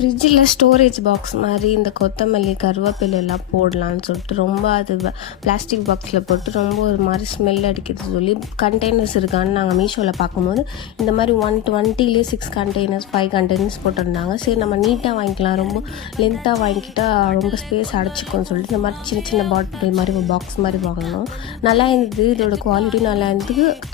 ஃப்ரிட்ஜில் storage box மாதிரி இந்த கொத்தமல்லி கருவேப்பிலை எல்லாம் போடலான்னு சொல்லிட்டு ரொம்ப அது பிளாஸ்டிக் பாக்ஸில் போட்டு ரொம்ப ஒரு மாதிரி ஸ்மெல் அடிக்கிறது சொல்லி கண்டெய்னர்ஸ் இருக்கான்னு நாங்கள் மீஷோவில் பார்க்கும்போது இந்த மாதிரி 120 6 கண்டெய்னர்ஸ் 5 கண்டெய்னர்ஸ் போட்டிருந்தாங்க. சரி நம்ம நீட்டாக வாங்கிக்கலாம், ரொம்ப லென்த்தாக வாங்கிக்கிட்டால் ரொம்ப ஸ்பேஸ் அடைச்சிக்கும்னு சொல்லிட்டு இந்த மாதிரி சின்ன சின்ன பாட்டில் மாதிரி ஒரு பாக்ஸ் மாதிரி வாங்கினோம். நல்லா இருந்தது, இதோட குவாலிட்டி நல்லா இருந்தது,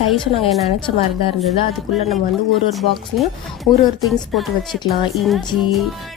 சைஸும் நாங்கள் நினச்ச மாதிரி தான் இருந்தது. அதுக்குள்ளே நம்ம வந்து ஒரு பாக்ஸ்லேயும் ஒரு திங்ஸ் போட்டு வச்சுக்கலாம். இஞ்சி,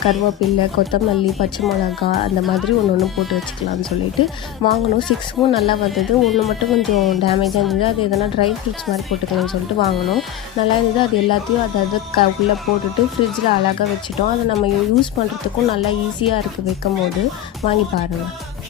கருவேப்பிலை, கொத்தமல்லி, பச்சை மிளகா அந்த மாதிரி ஒன்று போட்டு வச்சுக்கலாம்னு சொல்லிட்டு வாங்கினோம். 6ம் நல்லா வந்தது, ஒன்று மட்டும் கொஞ்சம் டேமேஜாக இருந்தது. அது எதனா ட்ரை ஃப்ரூட்ஸ் மாதிரி போட்டுக்கலாம்னு சொல்லிட்டு வாங்கினோம். நல்லா இருந்தது. அது எல்லாத்தையும் அதை உள்ளே போட்டுட்டு ஃப்ரிட்ஜில் அழகாக வச்சுட்டோம். அதை நம்ம யூஸ் பண்ணுறதுக்கும் நல்லா ஈஸியாக இருக்குது வைக்கும் போது. வாங்கி பாருங்கள்.